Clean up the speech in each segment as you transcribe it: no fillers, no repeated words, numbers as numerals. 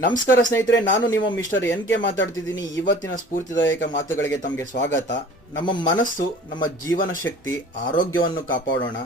ನಮಸ್ಕಾರ ಸ್ನೇಹಿತರೆ, ನಾನು ನಿಮ್ಮ ಮಿಸ್ಟರ್ ಎನ್.ಕೆ ಮಾತಾಡ್ತಿದ್ದೀನಿ. ಇವತ್ತಿನ ಸ್ಫೂರ್ತಿದಾಯಕ ಮಾತುಗಳಿಗೆ ತಮಗೆ ಸ್ವಾಗತ. ನಮ್ಮ ಮನಸ್ಸು, ನಮ್ಮ ಜೀವನ ಶಕ್ತಿ, ಆರೋಗ್ಯವನ್ನು ಕಾಪಾಡೋಣ,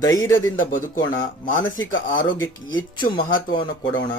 ಧೈರ್ಯದಿಂದ ಬದುಕೋಣ, ಮಾನಸಿಕ ಆರೋಗ್ಯಕ್ಕೆ ಹೆಚ್ಚು ಮಹತ್ವವನ್ನು ಕೊಡೋಣ,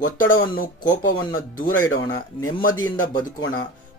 ಒತ್ತಡವನ್ನು ಕೋಪವನ್ನು ದೂರ ಇಡೋಣ, ನೆಮ್ಮದಿಯಿಂದ ಬದುಕೋಣ,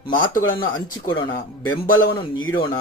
ಮಾತುಗಳನ್ನು ಹಂಚಿಕೊಡೋಣ, ಬೆಂಬಲವನ್ನು ನೀಡೋಣ,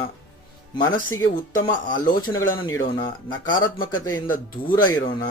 ಮನಸ್ಸಿಗೆ ಉತ್ತಮ ಆಲೋಚನೆಗಳನ್ನು ನೀಡೋಣ, ನಕಾರಾತ್ಮಕತೆಯಿಂದ ದೂರ ಇರೋಣ,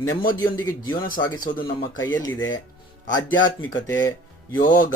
ನೆಮ್ಮದಿಯೊಂದಿಗೆ ಜೀವನ ಸಾಗಿಸೋದು ನಮ್ಮ ಕೈಯಲ್ಲಿದೆ. ಆಧ್ಯಾತ್ಮಿಕತೆ, ಯೋಗ,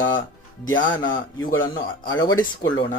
ಧ್ಯಾನ ಇವುಗಳನ್ನು ಅಳವಡಿಸಿಕೊಳ್ಳೋಣ.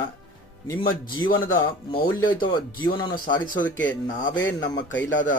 ನಿಮ್ಮ ಜೀವನದ ಮೌಲ್ಯಯುತ ಜೀವನವನ್ನು ಸಾಗಿಸೋದಕ್ಕೆ ನಾವೇ ನಮ್ಮ ಕೈಲಾದ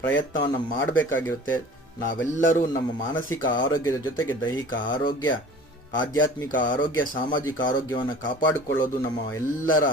ಪ್ರಯತ್ನವನ್ನು ಮಾಡಬೇಕಾಗಿರುತ್ತೆ. ನಾವೆಲ್ಲರೂ ನಮ್ಮ ಮಾನಸಿಕ ಆರೋಗ್ಯದ ಜೊತೆಗೆ ದೈಹಿಕ ಆರೋಗ್ಯ, ಆಧ್ಯಾತ್ಮಿಕ ಆರೋಗ್ಯ, ಸಾಮಾಜಿಕ ಆರೋಗ್ಯವನ್ನು ಕಾಪಾಡಿಕೊಳ್ಳೋದು ನಮ್ಮ ಎಲ್ಲರ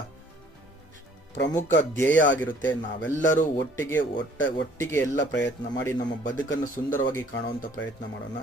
ಪ್ರಮುಖ ಧ್ಯೇಯ ಆಗಿರುತ್ತೆ. ನಾವೆಲ್ಲರೂ ಒಟ್ಟಿಗೆ ಎಲ್ಲ ಪ್ರಯತ್ನ ಮಾಡಿ ನಮ್ಮ ಬದುಕನ್ನು ಸುಂದರವಾಗಿ ಕಾಣುವಂಥ ಪ್ರಯತ್ನ ಮಾಡೋಣ.